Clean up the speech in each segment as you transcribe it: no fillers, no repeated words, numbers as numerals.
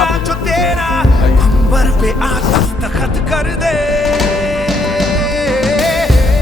वादा जो तेरा अंबर पे दस्तखत कर दे,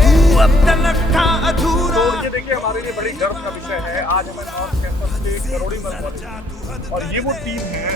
तू अब तलक था अधूरा। तो ये देखिए हमारे लिए बड़ी गर्व का विषय है। आज हमें नॉर्थ कैंपस के करोड़ीमल कॉलेज में, और ये वो टीम है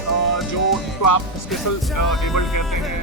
जो जिसको आप स्पेशल एबल्ड कहते हैं,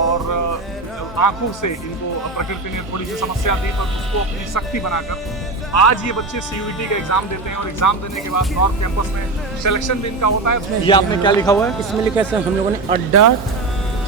और आंखों से इनको प्रकृति ने थोड़ी सी समस्या दी पर उसको अपनी शक्ति बनाकर आज ये बच्चे CUET का एग्जाम देते हैं, और एग्जाम देने के बाद नॉर्थ कैंपस में सिलेक्शन भी इनका होता है। ये आपने क्या लिखा हुआ है? इसमें लिखा है हम लोगों ने अड्डा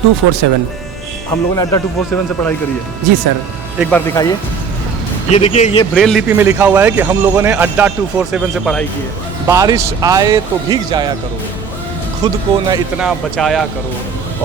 247। हम लोगों ने अड्डा 247 से पढ़ाई करी है। जी सर। एक बार दिखाइए। ये देखिए, ये ब्रेल लिपि में लिखा हुआ है कि हम लोगों ने अड्डा 247 से पढ़ाई की है। बारिश आए तो भीग जाया करो, खुद को न इतना बचाया करो,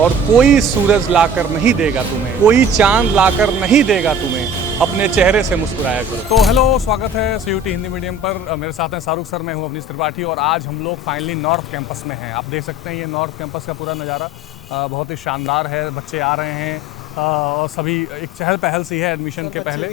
और कोई सूरज लाकर नहीं देगा तुम्हें, कोई चांद लाकर नहीं देगा तुम्हें, अपने चेहरे से मुस्कुराया करो। तो हेलो, स्वागत है CUET हिंदी मीडियम पर। मेरे साथ हैं शाहरुख सर, मैं हूं अवनीश त्रिपाठी, और आज हम लोग फाइनली नॉर्थ कैंपस में हैं। आप देख सकते हैं ये नॉर्थ कैंपस का पूरा नज़ारा बहुत ही शानदार है। बच्चे आ रहे हैं और सभी एक चहल पहल सी है एडमिशन के पहले,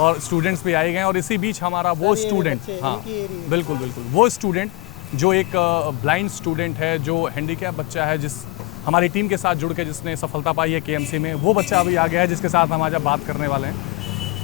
और स्टूडेंट्स भी आए गए हैं। और इसी बीच हमारा वो स्टूडेंट, हाँ बिल्कुल बिल्कुल, वो स्टूडेंट जो एक ब्लाइंड स्टूडेंट है, जो हैंडीकैप बच्चा है, जिस हमारी टीम के साथ जुड़ के जिसने सफलता पाई है KMC में, वो बच्चा अभी आ गया है जिसके साथ हम आज बात करने वाले हैं।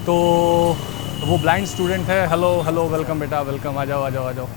तो वो ब्लाइंड स्टूडेंट है। हेलो हेलो, वेलकम बेटा, वेलकम, आ जाओ आ जाओ आ जाओ।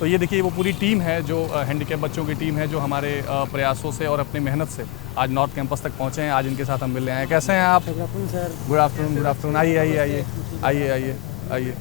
तो ये देखिए, वो पूरी टीम है जो हैंडीकैप बच्चों की टीम है, जो हमारे प्रयासों से और अपनी मेहनत से आज नॉर्थ कैंपस तक पहुँचे हैं। आज इनके साथ हम मिलने आए हैं। कैसे हैं आप? Sir good afternoon, good afternoon. आइए आइए आइए आइए आइए आइए,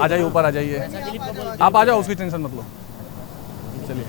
आ जाइए ऊपर, आ जाइए आप, आ जाओ, उसकी टेंशन मत लो। चलिए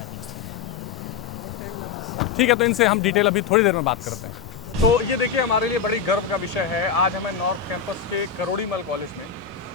ठीक है, तो इनसे हम डिटेल अभी थोड़ी देर में बात करते हैं। तो ये देखिए, हमारे लिए बड़ी गर्व का विषय है। आज हमें नॉर्थ कैंपस के करोड़ीमल कॉलेज में,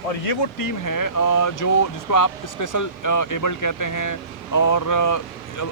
और ये वो टीम है जो जिसको आप स्पेशल एबल्ड कहते हैं, और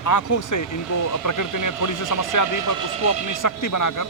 आँखों से इनको प्रकृति ने थोड़ी सी समस्या दी पर उसको अपनी शक्ति बनाकर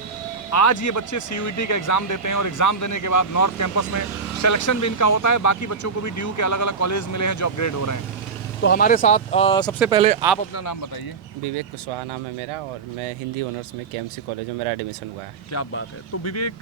आज ये बच्चे CUET का एग्ज़ाम देते हैं, और एग्ज़ाम देने के बाद नॉर्थ कैंपस में सिलेक्शन भी इनका होता है। बाकी बच्चों को भी DU के अलग अलग कॉलेज मिले हैं जो अपग्रेड हो रहे हैं। तो हमारे साथ सबसे पहले आप अपना नाम बताइए। विवेक कुशवाहा नाम है मेरा, और मैं हिंदी ऑनर्स में KMC कॉलेज में मेरा एडमिशन हुआ है। क्या बात है। तो विवेक,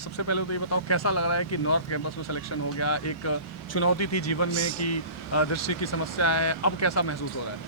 सबसे पहले तो ये बताओ, कैसा लग रहा है कि नॉर्थ कैंपस में सिलेक्शन हो गया? एक चुनौती थी जीवन में कि दृष्टि की समस्या है, अब कैसा महसूस हो रहा है?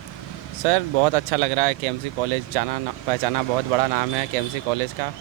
सर बहुत अच्छा लग रहा है। KMC कॉलेज जाना पहचाना बहुत बड़ा नाम है KMC कॉलेज का,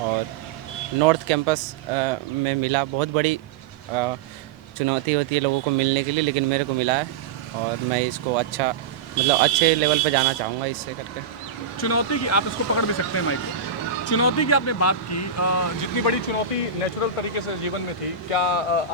और नॉर्थ कैंपस में मिला। बहुत बड़ी चुनौती होती है लोगों को मिलने के लिए, लेकिन मेरे को मिला है, और मैं इसको अच्छा मतलब अच्छे लेवल पे जाना चाहूँगा इससे करके। चुनौती की, आप इसको पकड़ भी सकते हैं माइक को। चुनौती की आपने बात की, जितनी बड़ी चुनौती नेचुरल तरीके से जीवन में थी, क्या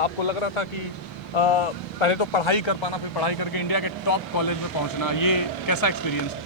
आपको लग रहा था कि पहले तो पढ़ाई कर पाना, फिर पढ़ाई करके इंडिया के टॉप कॉलेज में पहुंचना, ये कैसा एक्सपीरियंस है?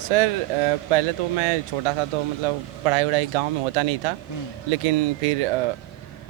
सर पहले तो मैं छोटा था, तो मतलब पढ़ाई वढ़ाई गांव में होता नहीं था, लेकिन फिर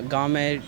गांव में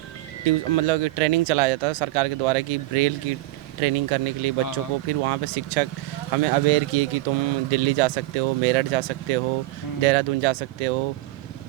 मतलब कि ट्रेनिंग चलाया जाता था सरकार के द्वारा कि ब्रेल की ट्रेनिंग करने के लिए बच्चों को। फिर वहाँ पे शिक्षक हमें अवेयर किए कि तुम दिल्ली जा सकते हो, मेरठ जा सकते हो, देहरादून जा सकते हो।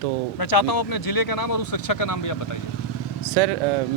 तो मैं चाहता हूँ अपने ज़िले का नाम और उस शिक्षक का नाम भी आप बताइए। सर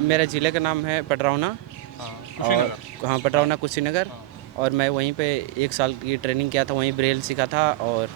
मेरा ज़िले का नाम है पटरौना, और हाँ पटरौना कुशीनगर, और मैं वहीं पे 1 साल की ट्रेनिंग किया था, वहीं ब्रेल सीखा था। और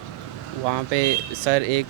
वहाँ पे सर एक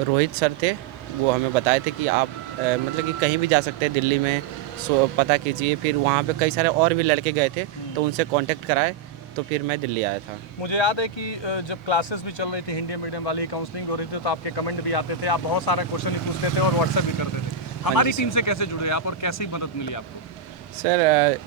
रोहित सर थे, वो हमें बताए थे कि आप मतलब कि कहीं भी जा सकते हैं दिल्ली में, सो पता कीजिए। फिर वहाँ पे कई सारे और भी लड़के गए थे, तो उनसे कांटेक्ट कराए, तो फिर मैं दिल्ली आया था। मुझे याद है कि जब क्लासेस भी चल रही थी, हिंदी मीडियम वाली काउंसलिंग हो रही थी, तो आपके कमेंट भी आते थे, आप बहुत सारा क्वेश्चन भी पूछते थे और व्हाट्सएप भी करते थे। हमारी टीम से कैसे जुड़े आप और कैसी मदद मिली आपको? सर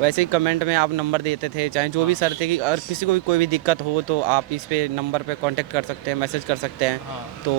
वैसे ही कमेंट में आप नंबर देते थे, चाहे जो भी सर थे, कि अगर किसी को भी कोई भी दिक्कत हो तो आप इस पे नंबर पे कांटेक्ट कर सकते हैं, मैसेज कर सकते हैं। तो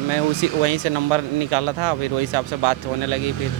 मैं वहीं से नंबर निकाला था, फिर वहीं से आपसे बात होने लगी। फिर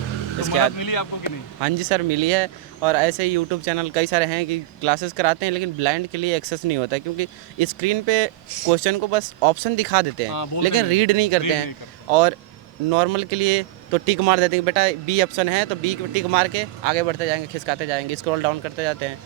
इसके बाद मिली आपको कि नहीं? हाँ जी सर, मिली है। और ऐसे ही यूट्यूब चैनल कई सारे हैं कि क्लासेस कराते हैं, लेकिन ब्लाइंड के लिए एक्सेस नहीं होता, क्योंकि स्क्रीन पे क्वेश्चन को बस ऑप्शन दिखा देते हैं, लेकिन रीड नहीं करते हैं। और नॉर्मल के लिए तो टिक मार देते हैं, बेटा B ऑप्शन है तो B को टिक मार के आगे बढ़ते जाएंगे, खिसकाते जाएंगे, स्क्रॉल डाउन करते जाते हैं।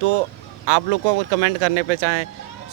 तो आप लोग को अगर कमेंट करने पे, चाहे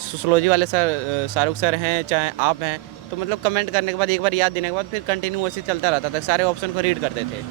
सोशोलॉजी वाले सर शाहरुख सर हैं, चाहे आप हैं, तो मतलब कमेंट करने के बाद एक बार याद देने के बाद फिर कंटिन्यू ऐसे चलता रहता था, सारे ऑप्शन को रीड करते थे।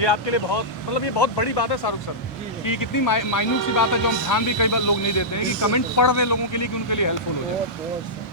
ये आपके लिए बहुत, मतलब ये बहुत बड़ी बात है शाहरुख सर, कि कितनी माइन्यूट सी बात है जो हम ध्यान भी कई बार लोग नहीं देते हैं, कि कमेंट पढ़ रहे लोगों के लिए, कि उनके लिए हेल्पफुल हो जाए।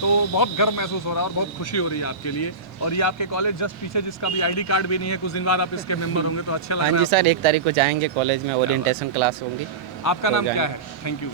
तो बहुत गर्व महसूस हो रहा है और बहुत खुशी हो रही है आपके लिए। और ये आपके कॉलेज जस्ट पीछे, जिसका भी ID कार्ड भी नहीं है, कुछ दिन बाद आप इसके मेंबर होंगे, तो अच्छा लग रहा है। हाँ जी सर, 1 तारीख को जाएंगे कॉलेज में, ओरिएंटेशन क्लास होंगी। आपका नाम क्या है? Thank you.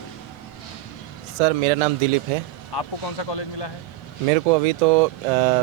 सर मेरा नाम दिलीप है। आपको कौन सा कॉलेज मिला है? मेरे को अभी तो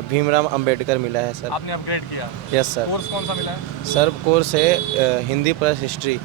भीमराव अंबेडकर मिला है सर। आपने अपग्रेड किया? Yes sir. कोर्स कौन सा मिला है? सर कोर्स है हिंदी प्लस हिस्ट्री।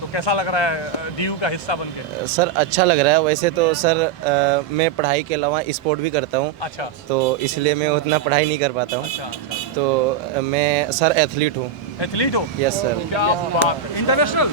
तो कैसा लग रहा है डीयू का हिस्सा बन के? सर अच्छा लग रहा है। वैसे तो सर मैं पढ़ाई के अलावा स्पोर्ट भी करता हूँ, अच्छा तो इसलिए मैं उतना पढ़ाई नहीं कर पाता हूँ। अच्छा। तो मैं सर एथलीट हूँ। एथलीट हो? Yes sir. क्या बात है, इंटरनेशनल?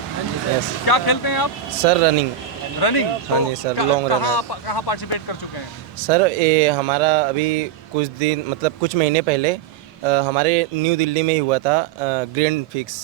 यस क्या खेलते हैं आप? Sir running. रनिंग? हाँ जी सर, लॉन्ग रन। कहाँ पार्टिसिपेट कर चुके हैं? सर ये हमारा अभी कुछ दिन मतलब कुछ महीने पहले हमारे न्यू दिल्ली में ही हुआ था ग्रैंड फिक्स।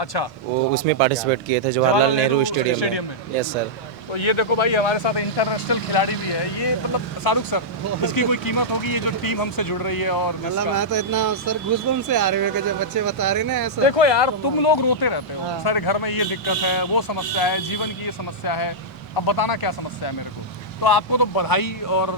अच्छा। वो उसमें पार्टिसिपेट किए थे जवाहरलाल नेहरू स्टेडियम में। Yes sir. तो ये देखो भाई, हमारे साथ इंटरनेशनल खिलाड़ी भी है। ये मतलब शाहरुख सर, इसकी कोई कीमत होगी ये जो टीम हमसे जुड़ रही है? और मतलब मैं तो इतना सर घूसबम से आ रहे हैं कि जो बच्चे बता रहे ना ऐसा। देखो यार, तुम लोग रोते रहते हो सारे घर में, ये दिक्कत है, वो समस्या है, जीवन की ये समस्या है। अब बताना क्या समस्या है मेरे को। तो आपको तो बधाई, और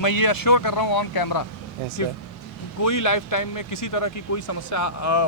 मैं ये अश्योर कर रहा हूँ ऑन कैमरा कि कोई लाइफ टाइम में किसी तरह की कोई समस्या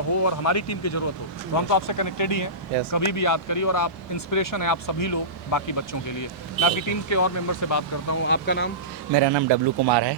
हो और हमारी टीम की ज़रूरत हो तो हम तो आपसे कनेक्टेड ही हैं। कभी भी याद करिए, और आप इंस्पिरेशन है, आप सभी लोग बाकी बच्चों के लिए। मैं आपकी टीम के और मेंबर से बात करता हूँ। आपका नाम? मेरा नाम डब्लू कुमार है।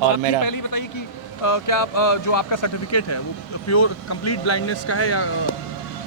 और मेरा पहले बताइए कि क्या जो आपका सर्टिफिकेट है वो प्योर कंप्लीट ब्लाइंडनेस का है या?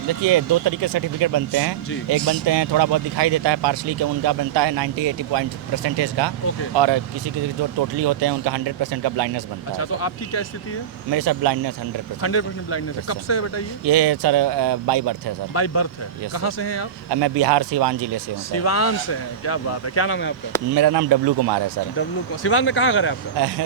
देखिए, दो तरीके से सर्टिफिकेट बनते हैं। एक बनते हैं थोड़ा बहुत दिखाई देता है पार्शली के, उनका बनता है 90-80 पॉइंट परसेंटेज का। और किसी के जो टोटली होते हैं उनका 100% का ब्लाइंडनेस बनता है। अच्छा, तो आपकी क्या स्थिति है? मेरे सर ब्लाइंडनेस 100% ब्लाइंडनेस है। कब से है बताइए? ये सर बाई बर्थ है सर। बाई बर्थ है। कहाँ से हैं आप? मैं बिहार सिवान जिले से हूँ। सिवान से हैं? क्या बात है। क्या नाम है आपका? मेरा नाम डब्लू कुमार है सर। डब्लू को सिवान में कहाँ घर है आपका?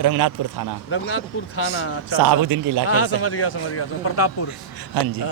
रघुनाथपुर थाना। रघुनाथपुर थाना? अच्छा, साहबुद्दीन के इलाके से। समझ गया। तो प्रतापपुर? हाँ जी।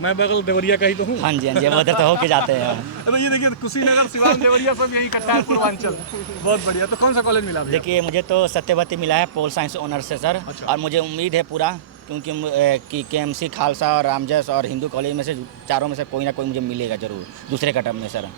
मैं बगल देवरिया का ही तो हूँ। हाँ जी, वो उधर तो होके जाते हैं। तो ये देखिए, कुशीनगर, सिवान, देवरिया सब यही इकट्ठा है, पूर्वांचल। बहुत बढ़िया। तो कौन सा कॉलेज मिला? देखिए, मुझे तो सत्यवती मिला है पोल साइंस ऑनर से सर। अच्छा। और मुझे उम्मीद है पूरा, क्योंकि KMC, खालसा और रामजस और हिंदू कॉलेज में से चारों में से कोई ना कोई मुझे मिलेगा जरूर दूसरे कटअप में सर।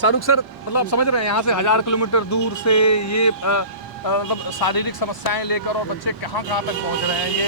शाहरुख सर, मतलब आप समझ रहे हैं, यहाँ से 1000 किलोमीटर दूर से ये मतलब शारीरिक समस्याएं लेकर और बच्चे कहाँ तक पहुँच रहे हैं, ये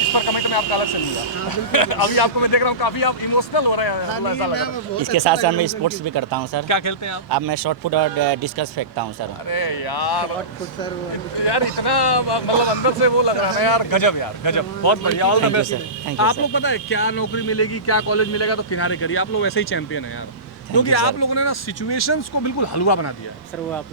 इस पर कमेंट में आपका अलग से मिला। अभी आपको मैं देख रहा हूँ, काफ़ी आप इमोशनल हो रहे हैं, ऐसा लग रहा है। इसके साथ साथ मैं स्पोर्ट्स भी करता हूँ सर। क्या खेलते हैं आप? अब मैं शॉर्ट पुट और डिस्कस फेंकता हूँ सर। अरे यार इतना मतलब अंदर से वो लग रहा है यार, गजब यार, गजब। बहुत बढ़िया, ऑल द बेस्ट। आप लोग पता है क्या नौकरी मिलेगी, क्या कॉलेज मिलेगा तो किनारे करिए, आप लोग ऐसे ही चैंपियन है यार, क्योंकि आप लोगों ने ना सिचुएशंस को बिल्कुल हलवा बना दिया है सर। वो आप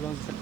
लोगों से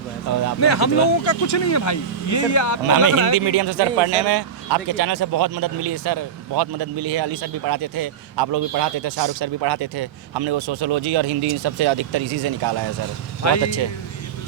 नहीं, हम लोगों का कुछ नहीं है भाई। ये आप हमें हिंदी मीडियम से सर पढ़ने में आपके चैनल से बहुत मदद मिली है सर, बहुत मदद मिली है। अली सर भी पढ़ाते थे, आप लोग भी पढ़ाते थे, शाहरुख सर भी पढ़ाते थे। हमने वो सोशोलॉजी और हिंदी इन सबसे अधिकतर इसी से निकाला है सर। बहुत अच्छे।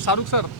शाहरुख सर,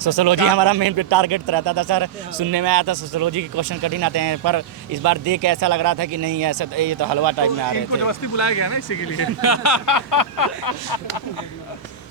सोशोलॉजी हमारा मेन टारगेट रहता था सर। सुनने में आया था सोशोलॉजी के क्वेश्चन कठिन आते हैं, पर इस बार देख के ऐसा लग रहा था कि नहीं, ऐसा ये तो हलवा टाइप में आ रहे इनको थे। जबरदस्ती बुलाया गया ना इसी के लिए।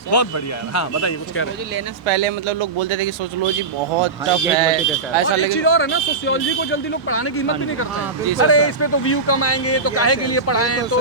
बहुत बढ़िया है। हाँ बताइए, कुछ कह रहे हैं? सोशियोलॉजी लेने से पहले मतलब लोग बोलते थे कि सोशियोलॉजी बहुत टफ है ऐसा, और एक लेकिन चीज़ और है ना, सोशियोलॉजी को जल्दी लोग पढ़ाने की हिम्मत भी नहीं करते जी हैं। अरे इस पे तो व्यू कम आएंगे तो काहे के लिए पढ़ाएं, तो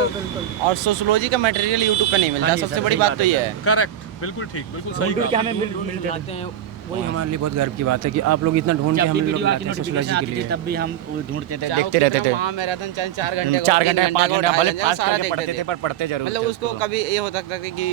और सोशियोलॉजी का मटेरियल यूट्यूब पे नहीं मिलता, सबसे बड़ी बात तो ये है। करेक्ट, बिल्कुल ठीक, बिल्कुल सही कहा। आते हैं, वही हमारे लिए बहुत गर्व की बात है कि आप लोग इतना ढूंढ के हम लोग लाते हैं सोशियोलॉजी के लिए। तब भी हम ढूंढते थे, देखते रहते थे। वहाँ मैराथन 4 घंटे 4 घंटे 5 घंटे भले फास्ट सारा करके पढ़ते थे, पर पढ़ते जरूर मतलब थे उसको उसको। कभी ये होता था कि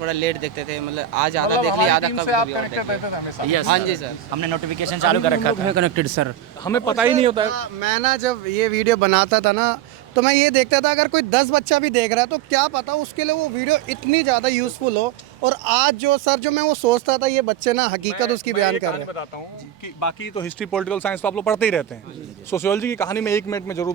थोड़ा लेट देखते थे, मतलब आज आधा देख लिया, आधा कभी आप कभी और कनेक्टेड देख रहते थे हमेशा। लिया। हाँ जी सर, हमने नोटिफिकेशन चालू कर रखा था। कनेक्टेड सर, हमें पता ही नहीं होता है। मैं ना जब ये वीडियो बनाता था ना, तो मैं ये देखता था अगर कोई 10 बच्चा भी देख रहा है तो क्या पता उसके लिए वो वीडियो इतनी ज़्यादा यूज़फुल हो। और आज जो सर जो मैं वो सोचता था, ये बच्चे ना हकीकत उसकी बयान कर रहे हैं। बताता हूँ कि बाकी तो हिस्ट्री, पॉलिटिकल साइंस तो आप लोग पढ़ते ही रहते हैं। सोशियोलॉजी की कहानी में 1 मिनट में जरूर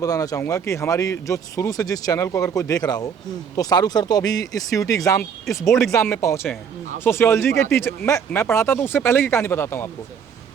बताना चाहूँगा कि हमारी जो शुरू से जिस चैनल को अगर कोई देख रहा हो, तो शाहरुख सर तो अभी इस CUT एग्जाम, इस बोर्ड एग्जाम में पहुँचे हैं। सोशियोलॉजी के टीचर मैं पढ़ाता तो उससे पहले की कहानी बताता हूँ आपको।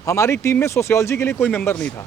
हमारी टीम में सोशियोलॉजी के लिए कोई मेंबर नहीं था,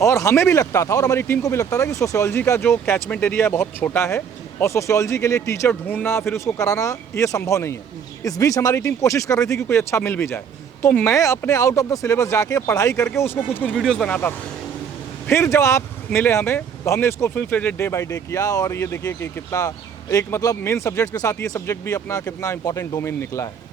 और हमें भी लगता था और हमारी टीम को भी लगता था कि सोशियोलॉजी का जो कैचमेंट एरिया है बहुत छोटा है, और सोशियोलॉजी के लिए टीचर ढूंढना फिर उसको कराना ये संभव नहीं है। इस बीच हमारी टीम कोशिश कर रही थी कि कोई अच्छा मिल भी जाए, तो मैं अपने आउट ऑफ द सिलेबस जाके पढ़ाई करके उसको कुछ वीडियोस बनाता था। फिर जब आप मिले हमें तो हमने इसको full fledged day by day किया, और ये देखिए कि कितना एक मतलब मेन सब्जेक्ट के साथ ये सब्जेक्ट भी अपना कितना इंपॉर्टेंट डोमेन निकला है।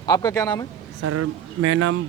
आपका क्या नाम है? सर मेरा नाम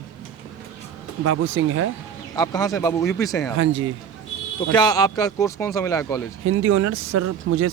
बाबू सिंह है। आप कहाँ से बाबू? UP से हैं आप? हाँ जी। तो क्या आपका कोर्स कौन सा मिला है कॉलेज? हिंदी ऑनर्स सर, मुझे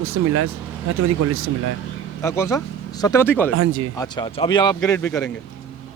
उससे मिला है, हैदराबादी कॉलेज से मिला है। कौन सा? सत्यवती कॉलेज? हाँ जी। अच्छा अच्छा, अभी आप अपग्रेड भी करेंगे?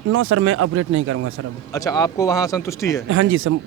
नो सर, मैं अपग्रेड नहीं करूँगा सर अब। अच्छा, आपको वहाँ संतुष्टि है? हाँ जी सर।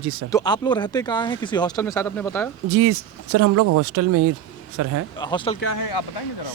जी सर। तो आप लोग रहते कहाँ हैं? किसी हॉस्टल में शायद आपने बताया? जी सर, हम लोग हॉस्टल में ही सर हैं। हॉस्टल क्या है आप बताएंगे जरा?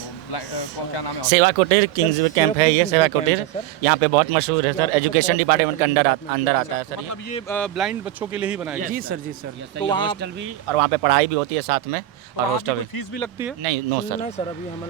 वो क्या नाम है? सेवा कुटीर किंग्स कैंप है ये, सेवा कुटीर यहाँ पे बहुत मशहूर है सर। एजुकेशन डिपार्टमेंट के अंदर आता है सर ये। मतलब ये ब्लाइंड बच्चों के लिए ही बनाया गया? जी सर, जी सर। तो वहाँ हॉस्टल भी और वहाँ पे पढ़ाई भी होती है साथ में, और हॉस्टल भी। फीस भी लगती है? नहीं, नो सर, नहीं सर, अभी हम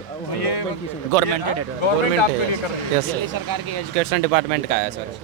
गवर्नमेंट है। गवर्नमेंट है। यस दिल्ली सरकार के एजुकेशन डिपार्टमेंट का है सर।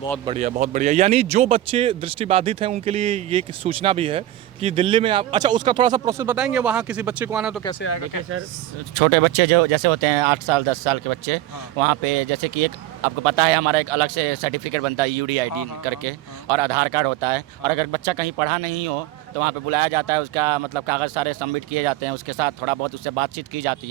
बहुत बढ़िया, बहुत बढ़िया। यानी जो बच्चे दृष्टिबाधित हैं उनके लिए ये एक सूचना भी है कि दिल्ली में आप, अच्छा उसका थोड़ा सा प्रोसेस बताएंगे, वहाँ किसी बच्चे को आना तो कैसे आएगा? देखिए सर, छोटे बच्चे जो जैसे होते हैं 8 साल 10 साल के बच्चे, वहाँ पे जैसे कि एक आपको पता है हमारा एक अलग से सर्टिफिकेट बनता है UDID करके, और आधार कार्ड होता है। और अगर बच्चा कहीं पढ़ा नहीं हो तो वहाँ पे बुलाया जाता है, उसका मतलब कागज़ सारे सबमिट किए जाते हैं, उसके साथ थोड़ा बहुत उससे बातचीत की जाती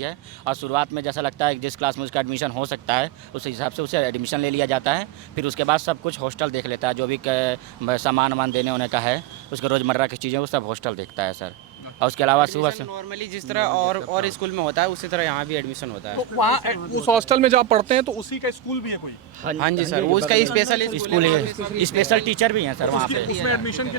है, और शुरुआत में जैसा लगता है कि जिस क्लास में उसका एडमिशन हो सकता है उस हिसाब से उसे एडमिशन ले लिया जाता है। फिर उसके बाद सब कुछ हॉस्टल देख लेता है, जो भी सामान वामान देने होने का है, उसके रोज़मर्रा की चीज़ें वो सब हॉस्टल देखता है सर। और उसके अलावा सुबह से नॉर्मली जिस तरह और स्कूल में होता है उसी तरह यहाँ भी एडमिशन होता है। तो वहाँ उस हॉस्टल में जब आप पढ़ते हैं तो उसी का स्कूल भी है कोई? हाँ जी सर, वो उसका स्पेशल स्कूल है, स्पेशल टीचर भी हैं सर वहाँ पे। उसमें एडमिशन के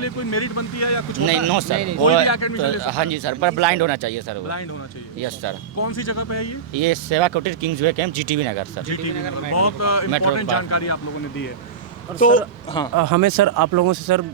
लिए कोई मेरिट बनती है या कुछ? नहीं, नो सर, कोई भी आके admission ले सकता है? हाँ जी सर, पर ब्लाइंड होना चाहिए सर वो। ब्लाइंड होना चाहिए? Yes sir. कौन सी जगह पे है ये? ये सेवा कुटीर किंग्सवे कैंप GTV नगर सर। बहुत इम्पोर्टेंट जानकारी आप लोगों ने दी है। तो हमें सर आप लोगों से सर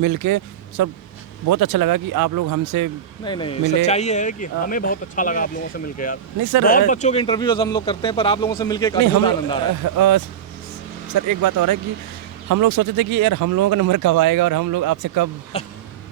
मिलके सर बहुत अच्छा लगा कि आप लोग हमसे नहीं मिले। सच्चाई ये है कि हमें बहुत अच्छा लगा आप लोगों से मिलके यार। नहीं सर, बहुत बच्चों के इंटरव्यूज हम लोग करते हैं, पर आप लोगों से मिलके एक नहीं अद्भुत हम आनंद आ रहा है। सर एक बात और है कि हम लोग सोचे थे कि यार हम लोगों का नंबर कब आएगा और हम लोग आपसे कब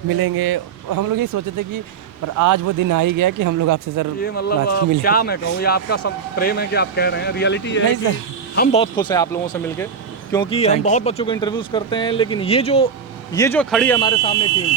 मिलेंगे। हम लोग ये सोचे थे कि, पर आज वो दिन आ ही गया कि हम लोग आपसे सर ये मतलब मिले। क्या मैं कहूँ, ये आपका प्रेम है कि आप कह रहे हैं। रियलिटी ये है नहीं कि हम बहुत खुश हैं आप लोगों से मिलके, क्योंकि हम बहुत बच्चों को इंटरव्यूज करते हैं, लेकिन ये जो खड़ी है हमारे सामने टीम,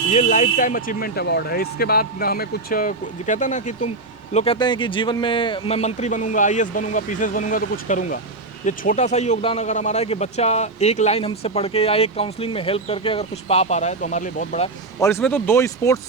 ये लाइफ टाइम अचीवमेंट अवार्ड है। इसके बाद ना हमें कुछ कहता है ना कि तुम लोग कहते हैं कि जीवन में मैं मंत्री बनूंगा, IAS बनूंगा, PCS बनूंगा तो कुछ करूंगा। ये छोटा सा योगदान अगर हमारा है कि बच्चा एक लाइन हमसे पढ़ के या एक काउंसलिंग में हेल्प करके अगर कुछ पा रहा है तो हमारे लिए बहुत बड़ा है। और इसमें तो 2 स्पोर्ट्स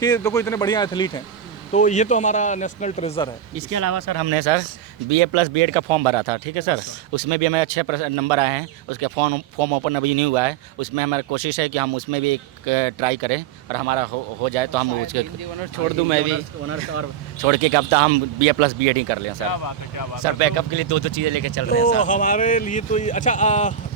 के देखो इतने बढ़िया एथलीट हैं, तो ये तो हमारा नेशनल ट्रेजर है। इसके अलावा सर हमने सर BA प्लस BEd का फॉर्म भरा था, ठीक है सर, उसमें भी हमें अच्छे नंबर आए हैं। उसके फॉर्म ओपन अभी नहीं हुआ है, उसमें हमारी कोशिश है कि हम उसमें भी एक ट्राई करें और हमारा हो जाए तो हम उसके छोड़ दूँ मैं भी ऑनर्स और छोड़ के कब तक हम BA प्लस BEd ही कर लें सर। सर बैकअप के लिए 2 चीज़ें लेके चल रहे हैं तो सर। हमारे लिए तो ये अच्छा,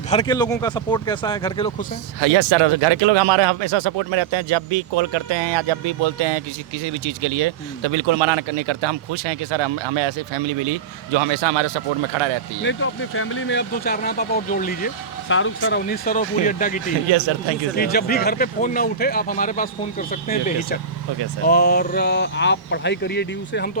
घर के लोगों का सपोर्ट कैसा है? घर के लोग खुश हैं? यस सर, घर के लोग हमारे हमेशा सपोर्ट में रहते हैं। जब भी कॉल करते हैं या जब भी बोलते हैं किसी भी चीज़ के लिए तो बिल्कुल मना नहीं करते। हम खुश हैं कि सर हमें ऐसी फैमिली मिली जो हमेशा हमारे सपोर्ट में खड़ा रहती है। नहीं तो अपनी फैमिली में अब 2-4 नाम आप और जोड़ लीजिए, शाहरुख सर, अवनीश सर और पूरी अड्डा की team. Yes sir, thank you कि सर। जब भी घर पे फ़ोन ना उठे आप हमारे पास फ़ोन कर सकते हैं बेहिचक। Okay sir. और आप पढ़ाई करिए DU से। हम तो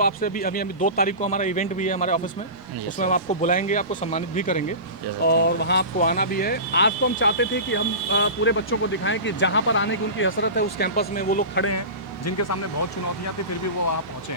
आपसे अभी 2 तारीख को हमारा इवेंट भी है हमारे ऑफिस में, उसमें हम आपको बुलाएंगे, आपको सम्मानित भी करेंगे और वहाँ आपको आना भी है। आज तो हम चाहते थे कि हम पूरे बच्चों को दिखाएं कि जहाँ पर आने की उनकी हसरत है उस कैंपस में वो लोग खड़े हैं जिनके सामने बहुत चुनौतियाँ थी, फिर भी वो वहाँ पहुँचे।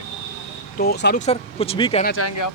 तो शाहरुख सर कुछ भी कहना चाहेंगे आप?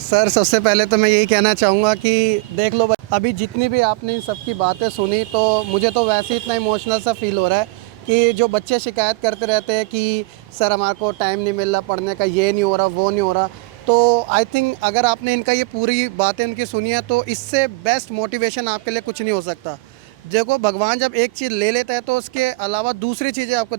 सर सबसे पहले तो मैं यही कहना चाहूँगा कि देख लो अभी जितनी भी आपने इन सब की बातें सुनी, तो मुझे तो वैसे ही इतना इमोशनल सा फील हो रहा है कि जो बच्चे शिकायत करते रहते हैं कि सर हमारे को टाइम नहीं मिल रहा पढ़ने का, ये नहीं हो रहा, वो नहीं हो रहा, तो आई थिंक अगर आपने इनका ये पूरी बातें इनकी सुनी है तो इससे बेस्ट मोटिवेशन आपके लिए कुछ नहीं हो सकता। देखो भगवान जब एक चीज़ ले लेता है तो उसके अलावा दूसरी चीज़ें आपको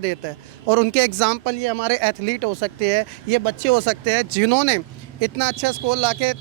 देता है, और उनके एग्जाम्पल ये हमारे एथलीट हो सकते हैं, ये बच्चे हो सकते हैं जिन्होंने इतना अच्छा स्कोर लाके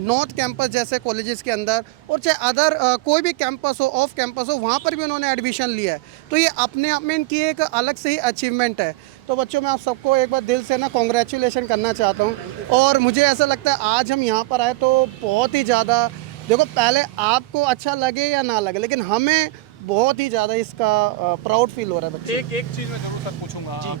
नॉर्थ कैंपस जैसे कॉलेजेस के अंदर और चाहे अदर कोई भी कैंपस हो, ऑफ कैंपस हो, वहाँ पर भी उन्होंने एडमिशन लिया है। तो ये अपने आप में इनकी एक अलग से ही अचीवमेंट है। तो बच्चों मैं आप सबको एक बार दिल से ना कॉन्ग्रेचुलेशन करना चाहता हूँ। और मुझे ऐसा लगता है आज हम यहाँ पर आए तो बहुत ही ज़्यादा, देखो पहले आपको अच्छा लगे या ना लगे, लेकिन हमें बहुत ही ज़्यादा इसका प्राउड फील हो रहा है बच्चे। एक चीज़ मैं जरूर सर पूछूंगा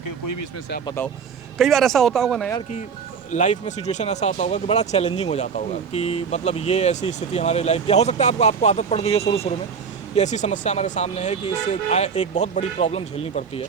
कि कोई भी इसमें से आप बताओ, कई बार ऐसा होता होगा ना यार कि लाइफ में सिचुएशन ऐसा होता होगा कि बड़ा चैलेंजिंग हो जाता होगा कि मतलब ये ऐसी स्थिति हमारे लाइफ, या हो सकता है आपको आदत पड़ गई है शुरू में, ये ऐसी समस्या हमारे सामने है कि इससे एक बहुत बड़ी प्रॉब्लम झेलनी पड़ती है।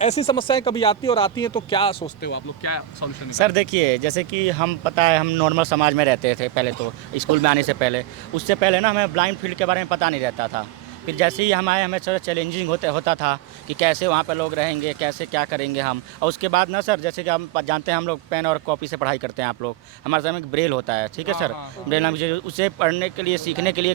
ऐसी समस्याएं कभी आती है और आती हैं तो क्या सोचते हो आप लोग, क्या सॉल्यूशन है? सर देखिए, जैसे कि हम पता है हम नॉर्मल समाज में रहते थे पहले, तो स्कूल में आने से पहले, उससे पहले ना हमें ब्लाइंड फील्ड के बारे में पता नहीं रहता था। फिर जैसे ही हम आए हमें थोड़ा चैलेंजिंग होता था कि कैसे वहाँ पर लोग रहेंगे, कैसे क्या करेंगे हम। और उसके बाद ना सर, जैसे कि हम जानते हैं हम लोग पेन और कॉपी से पढ़ाई करते हैं, आप लोग हमारे साथ में ब्रेल होता है, ठीक है सर। ब्रेल नाम की उसे पढ़ने के लिए, सीखने के लिए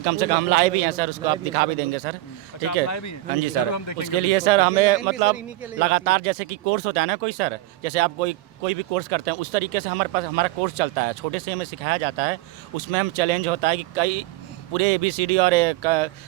कम से कम हम लाए भी हैं सर, उसको आप दिखा भी देंगे सर, ठीक है। हाँ जी सर, उसके लिए सर हमें मतलब लगातार जैसे कि कोर्स होता है ना कोई सर, जैसे आप कोई भी कोर्स करते हैं उस तरीके से हमारे पास हमारा कोर्स चलता है, छोटे से हमें सिखाया जाता है। उसमें हम चैलेंज होता है कि कई पूरे ABCD और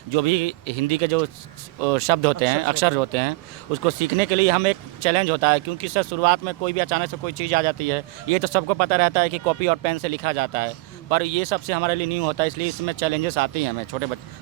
जो भी हिंदी के जो शब्द होते हैं, अक्षर होते हैं, उसको सीखने के लिए हमें एक चैलेंज होता है। क्योंकि सर शुरुआत में कोई भी अचानक से कोई चीज़ आ जाती है, ये तो सबको पता रहता है कि कॉपी और पेन से लिखा जाता है, पर ये सबसे हमारे लिए न्यू होता है, इसलिए इसमें चैलेंजेस आती हैं हमें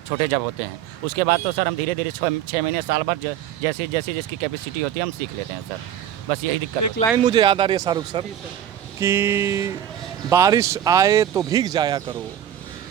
छोटे जब होते हैं। उसके बाद तो सर हम धीरे धीरे 6 महीने साल भर जैसे जिसकी कैपेसिटी होती है हम सीख लेते हैं सर, बस यही दिक्कत एक लाइन मुझे याद आ रही है शाहरुख सर कि बारिश आए तो भीग जाया करो,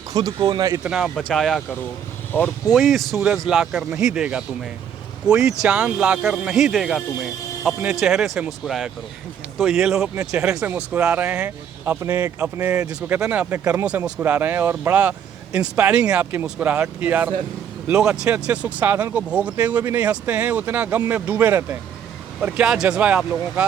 खुद को न इतना बचाया करो, और कोई सूरज लाकर नहीं देगा तुम्हें, कोई चांद लाकर नहीं देगा तुम्हें, अपने चेहरे से मुस्कुराया करो। तो ये लोग अपने चेहरे से मुस्कुरा रहे हैं, अपने जिसको कहते हैं ना, अपने कर्मों से मुस्कुरा रहे हैं। और बड़ा इंस्पायरिंग है आपकी मुस्कुराहट कि यार लोग अच्छे सुख साधन को भोगते हुए भी नहीं हंसते हैं, उतना गम में डूबे रहते हैं। पर क्या जज्बा है आप लोगों का,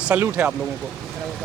सल्यूट है आप लोगों को।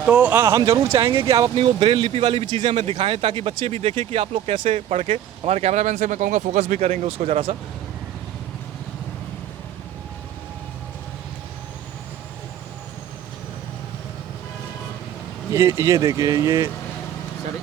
तो हम ज़रूर चाहेंगे कि आप अपनी वो ब्रेल लिपि वाली भी चीज़ें हमें दिखाएं, ताकि बच्चे भी देखें कि आप लोग कैसे पढ़ के, हमारे कैमरामैन से मैं कहूँगा फोकस भी करेंगे उसको ज़रा सा। ये देखिए, ये सर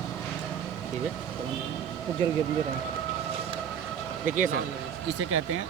ठीक है, देखिए सर, इसे कहते हैं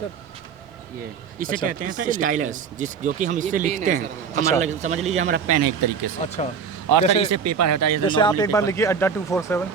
सर, ये इसे कहते हैं सर स्टाइलस, जो कि हम इससे लिखते हैं। हमारा समझ लीजिए हमारा पेन है एक तरीके से। अच्छा। और सर इसे पेपर होता है, जैसे आप एक बार लिखिए अड्डा 247।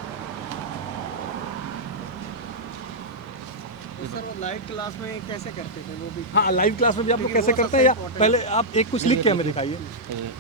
सर वो लाइव क्लास में कैसे करते थे वो भी? हाँ, लाइव क्लास में भी आप लोग कैसे करते हैं, या पहले आप एक कुछ लिख के हमें दिखाइए।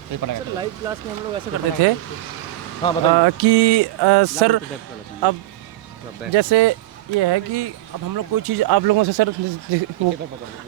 सर लाइव क्लास में हम लोग ऐसे करते थे, हाँ कि सर अब जैसे ये है कि अब हम लोग कोई चीज़ आप लोगों से सर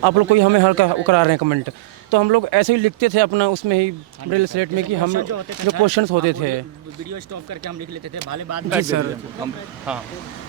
आप लोग कोई हमें हल्का करा रहे हैं कमेंट, तो हम लोग ऐसे ही लिखते थे अपना उसमें ही ब्रेल स्लेट में कि हम जो क्वेश्चंस होते थे वीडियो स्टॉप करके हम लिख लेते थे, भाले बाद जी सर।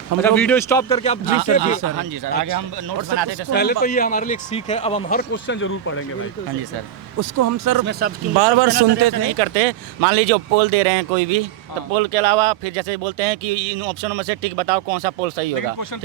हम लोग वीडियो स्टॉप करके आप लिखते थे। हाँ जी सर, आगे हम नोट्स बनाते थे। पहले तो ये हमारे लिए एक सीख है, अब हम हर क्वेश्चन जरूर पढ़ेंगे भाई। हाँ जी सर, उसको हम सर सब बार सुनते थे। नहीं करते, मान लीजिए पोल दे रहे हैं कोई भी, तो पोल के अलावा फिर जैसे बोलते हैं कि इन ऑप्शनों में से टिक बताओ कौन सा पोल सही होगा, क्वेश्चन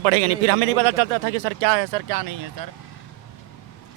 पढ़ेंगे नहीं, फिर हमें नहीं पता चलता था कि सर क्या है, सर क्या नहीं है सर।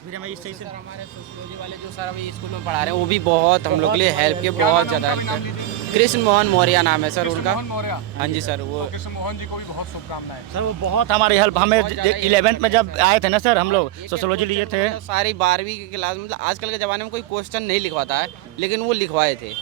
फिर हमें सही से हमारे सोशियोलॉजी वाले जो सर अभी स्कूल में पढ़ा रहे हैं वो भी बहुत हम लोग के लिए हेल्प किए, बहुत ज़्यादा कृष्ण मोहन मौर्य नाम है सर उनका। हाँ जी सर, वो कृष्ण मोहन जी को भी बहुत शुभकामनाएं सर, वो बहुत हमारी हेल्प, हमें 11th में जब आए थे ना सर, हम लोग सोशियोलॉजी लिए थे। सारी 12वीं की क्लास, मतलब आजकल के ज़माने में कोई क्वेश्चन नहीं लिखवाता है, लेकिन वो लिखवाए थे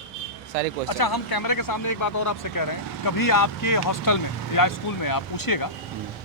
सारे क्वेश्चन। अच्छा, हम कैमरे के सामने एक बात और आपसे कह रहे हैं, कभी आपके हॉस्टल में या स्कूल में आप पूछिएगा,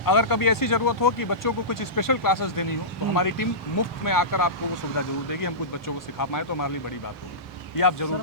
अगर कभी ऐसी ज़रूरत हो कि बच्चों को कुछ स्पेशल क्लासेस देनी हो, तो हमारी टीम मुफ्त में आकर आपको वो सुविधा जरूर देगी। हम कुछ बच्चों को सिखा पाएँ तो हमारे लिए बड़ी बात होगी, ये आप जरूर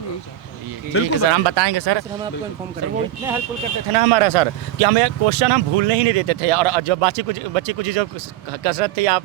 बिल्कुल सर, हम बताएंगे सर। हम आपको इन्फॉर्म सर करेंगे। वो इतने हेल्पफुल करते थे ना हमारा सर कि हमें क्वेश्चन हम भूलने ही नहीं देते थे। और जब बच्चे कुछ जो कसरत थी आप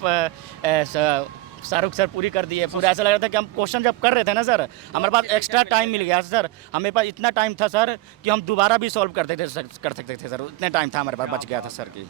शाहरुख सर पूरी कर दिए, पूरा ऐसा लग रहा था कि हम क्वेश्चन जब कर रहे थे ना सर, हमारे पास एक्स्ट्रा टाइम मिल गया सर। हमें पास इतना टाइम था सर कि हम दोबारा भी सॉल्व कर सकते थे सर, इतने टाइम था हमारे पास, बच गया था सर की।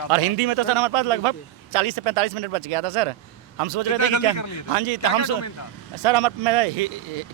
और हिंदी में तो सर हमारे पास लगभग 40 से 45 मिनट बच गया था सर। हम सोच रहे थे कि क्या, हाँ जी, तो हम सर हमारे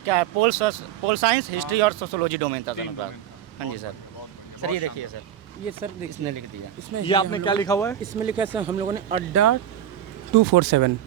क्या पोल साइंस, हिस्ट्री और सोशोलॉजी डोमेन था सर हमारे पास। हाँ जी सर। सर ये देखिए सर, ये सर इसने लिख दिया। इसमें ये आपने क्या लिखा हुआ है? इसमें लिखा है सर हम लोगों ने अड्डा 247।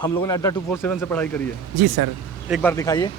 हम लोगों ने अड्डा 247 से पढ़ाई करी है जी सर। एक बार दिखाइए।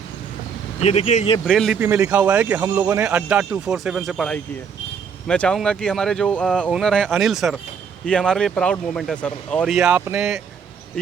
ये देखिए, ये ब्रेल लिपि में लिखा हुआ है कि हम लोगों ने अड्डा 247 से पढ़ाई की है। मैं चाहूँगा कि हमारे जो ओनर हैं अनिल सर, ये हमारे लिए प्राउड मोमेंट है सर। और ये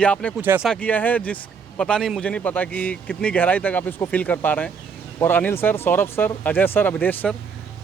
आपने कुछ ऐसा किया है जिस पता नहीं, मुझे नहीं पता कि कितनी गहराई तक आप इसको फील कर पा रहे हैं। और Anil sir, Saurabh sir, Ajay sir, Avdhesh sir,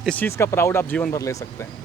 इस चीज़ का प्राउड आप जीवन भर ले सकते हैं।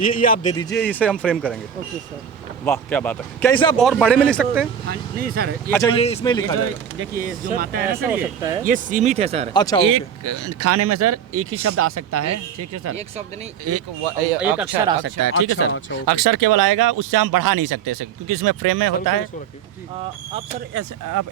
ये आप दे दीजिए, इसे हम फ्रेम करेंगे। Okay sir. वाह, क्या बात है। क्या इसे आप और बड़े में लिख सकते हैं? हाँ, नहीं सर, अच्छा, ये इसमें लिखा जाएगा। देखिए जो माता है ना ऐसा हो सकता सर, है। ये सीमित है सर। अच्छा, एक खाने में सर एक ही शब्द आ सकता है, ठीक है सर। एक शब्द नहीं, एक अक्षर आ सकता है, ठीक है अच्छा, सर। ओके। अक्षर केवल आएगा, उससे हम बढ़ा नहीं सकते सर, क्योंकि इसमें फ्रेम में होता है। आप सर ऐसे आप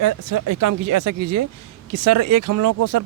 एक काम कीजिए, ऐसा कीजिए कि सर एक हम लोगों को सर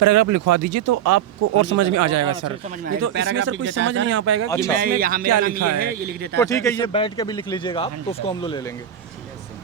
पैराग्राफ लिखवा दीजिए तो आपको और समझ में आ जाएगा सर। समझ में ये तो आएगा। इसमें सर पैराग्राफ कोई लिख देता है समझ नहीं आ पाएगा कि कि मैं इसमें यहाँ क्या मेरा नाम लिखा ये है। ये लिख देता तो है ठीक सर। है, ये बैठ के भी लिख लीजिएगा आप, तो उसको हम लोग ले लेंगे।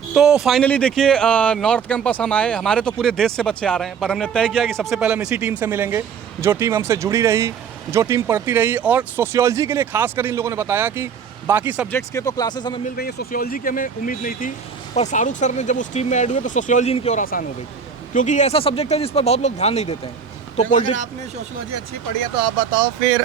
तो फाइनली देखिए, नॉर्थ कैंपस हम आए, हमारे तो पूरे देश से बच्चे आ रहे हैं, पर हमने तय किया कि सबसे पहले हम इसी टीम से मिलेंगे जो टीम हमसे जुड़ी रही, जो टीम पढ़ती रही। और सोशियोलॉजी के लिए खासकर इन लोगों ने बताया कि बाकी सब्जेक्ट्स के तो क्लासेस हमें मिल रही हैं, सोशियोलॉजी की हमें उम्मीद नहीं थी, पर शाहरुख सर ने जब उस टीम में ऐड हुए तो सोशियोलॉजी इनकी और आसान हो गई, क्योंकि ये ऐसा सब्जेक्ट है जिस पर बहुत लोग ध्यान नहीं देते हैं। तो अगर आपने सोशियोलॉजी अच्छी पढ़ी है तो आप बताओ फिर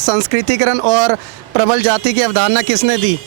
संस्कृतिकरण और प्रबल जाति की अवधारणा किसने दी?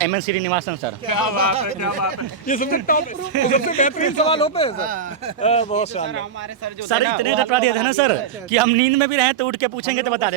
MN Srinivasan sir. क्या बात है, क्या बात है। ये सबसे टॉप, सबसे बेहतरीन सवाल होते हैं सर। बहुत सर शानदार। हमारे सर जो सर इतने रटवा दिए थे ना सर कि हम नींद में भी रहें तो उठ के पूछेंगे तो बता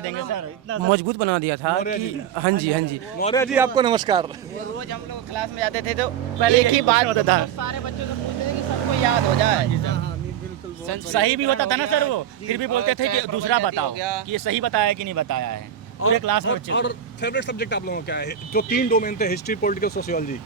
देंगे सर। इतना मजबूत बना दिया था कि हाँ जी, हाँ जी। मौर्य जी आपको नमस्कार। रोज हम लोग क्लास में जाते थे तो पहले एक ही बात होता था। सारे बच्चों से पूछते थे कि सबको याद हो जाए। सही भी होता था ना सर, वो फिर भी बोलते थे कि दूसरा बताओ कि ये सही बताया कि नहीं बताया है। पूरे क्लास में बच्चे और फेवरेट सब्जेक्ट आप लोगों का क्या है? जो 3 डोमेन थे, history, political, sociology.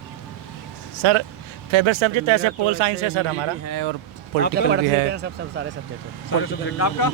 Sir favourite subject ऐसे पोल साइंस है सर हमारा, है और पॉलिटिकल भी है। सब सारे सब्जेक्ट है। सारे सब्जेक्ट आपका?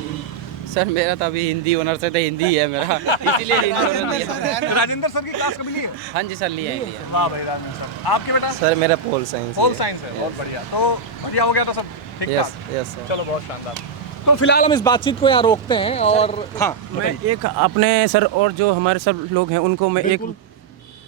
सर मेरा तो अभी हिंदी ऑनर्स है तो हिंदी है मेरा, इसीलिए हिंदी ऑनर्स लिया। राजेंद्र सर की क्लास कभी ली है? हाँ जी सर, लिया है लिया। वाह भाई राजेंद्र सर। आपके बेटा? सर मेरा पोल साइंस होल साइंस है, बहुत बढ़िया। तो बढ़िया हो गया था सब ठीक यस ठाक? Yes sir. चलो बहुत शानदार। तो फिलहाल हम इस बातचीत को यहाँ रोकते हैं और हाँ, मैं एक अपने सर और जो हमारे सब लोग हैं उनको मैं एक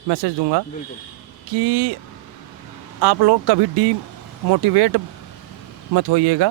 मैसेज दूंगा कि आप लोग कभी डीमोटिवेट मत होइएगा।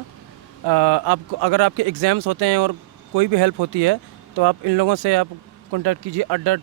आपको अगर आपके एग्ज़ाम्स होते हैं और कोई भी हेल्प होती है तो आप इन लोगों से आप कांटेक्ट कीजिए अड्डा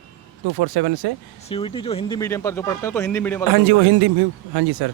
247 से। CUET जो हिंदी मीडियम पर जो पढ़ते हैं तो हिंदी मीडियम वाला हाँ जी, वो हिंदी में, हाँ जी सर।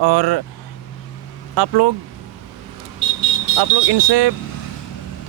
और आप लोग इनसे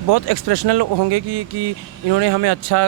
बहुत एक्सप्रेशनल होंगे कि इन्होंने हमें अच्छा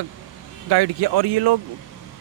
गाइड किया और ये लोग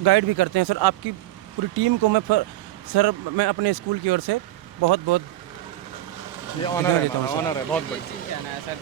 गाइड भी करते हैं सर। आपकी पूरी टीम को मैं अपने स्कूल की ओर से बहुत बहुत ये ऑनर देता हूँ। ऑनर है, बहुत बढ़िया। कहना है सर,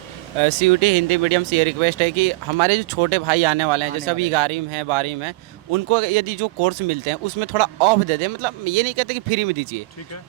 CUET हिंदी मीडियम से ये रिक्वेस्ट है कि हमारे जो छोटे भाई आने वाले हैं, जैसे अभी 11वीं में है, 12वीं में, उनको यदि जो कोर्स मिलते हैं उसमें थोड़ा ऑफ दे दें। मतलब ये नहीं कहते कि फ्री में दीजिए,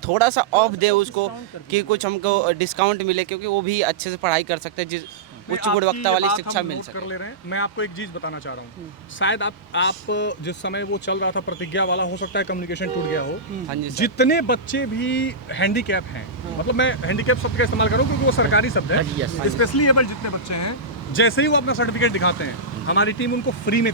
थोड़ा सा ऑफ दे उसको कि कुछ हमको डिस्काउंट मिले, क्योंकि वो भी अच्छे से पढ़ाई कर सकते हैं, जिस उच्च गुणवत्ता वाली शिक्षा मिल कर सके। ले रहे हैं। मैं आपको एक चीज़ बताना चाह रहा हूँ, शायद आप जिस समय वो चल रहा था प्रतिज्ञा वाला, हो सकता है कम्युनिकेशन टूट गया हो। हाँ जी सर। जितने बच्चे भी हैंडीकैप हैं, मतलब मैं हैंडीकैप शब्द का इस्तेमाल करूँ क्योंकि वो सरकारी शब्द है, स्पेशली एबल जितने बच्चे हैं, जैसे ही वो अपना सर्टिफिकेट दिखाते हैं हमारी टीम उनको फ्री में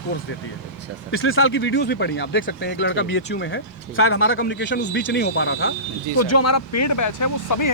कोर्स देती है। पिछले साल की वीडियोस भी पढ़ी हैं, आप देख सकते हैं। एक लड़का BHU में है, शायद हमारा कम्युनिकेशन उस बीच नहीं हो पा रहा था, तो जो हमारा पेड बैच है वो सभी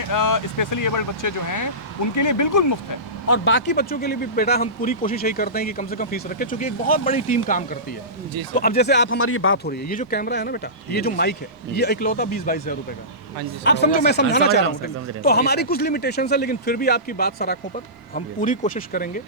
स्पेशली एबल्ड बच्चे जो हैं उनके लिए बिल्कुल मुफ्त है। और बाकी बच्चों के लिए भी बेटा हम पूरी कोशिश यही करते हैं कि कम से कम फीस रखें, क्योंकि एक बहुत बड़ी टीम काम करती है। जी तो अब जैसे आप हमारी ये बात हो रही है, ये जो कैमरा है ना बेटा, ये जो माइक है, ये इकलौता 20-22 हज़ार रुपए का। हाँ जी आप समझो, मैं समझाना चाह रहा हूँ। तो हमारी कुछ लिमिटेशंस है, लेकिन फिर भी आपकी बात सर आंखों पर, हम पूरी कोशिश करेंगे।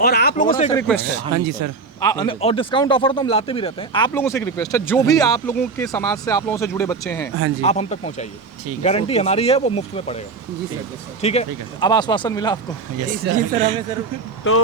और आप लोगों से एक रिक्वेस्ट है, हाँ जी सर। और डिस्काउंट ऑफर तो हम लाते भी रहते हैं। आप लोगों से एक रिक्वेस्ट है, जो भी आप लोगों के समाज से, आप लोगों से जुड़े बच्चे हैं, हाँ जी। आप हम तक पहुंचाइए। गारंटी हमारी है, वो मुफ्त में पड़ेगा। जी सर। ठीक है, अब आश्वासन मिला आपको? जी सर, हमें सर। तो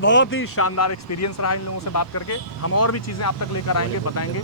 बहुत ही शानदार एक्सपीरियंस रहा इन लोगों से बात करके। हम और भी चीज़ें आप तक लेकर आएंगे, बताएंगे।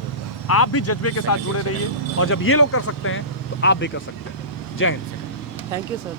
आप भी जज्बे के साथ जुड़े रहिए, और जब ये लोग कर सकते हैं तो आप भी कर सकते हैं। जय हिंद। Thank you sir.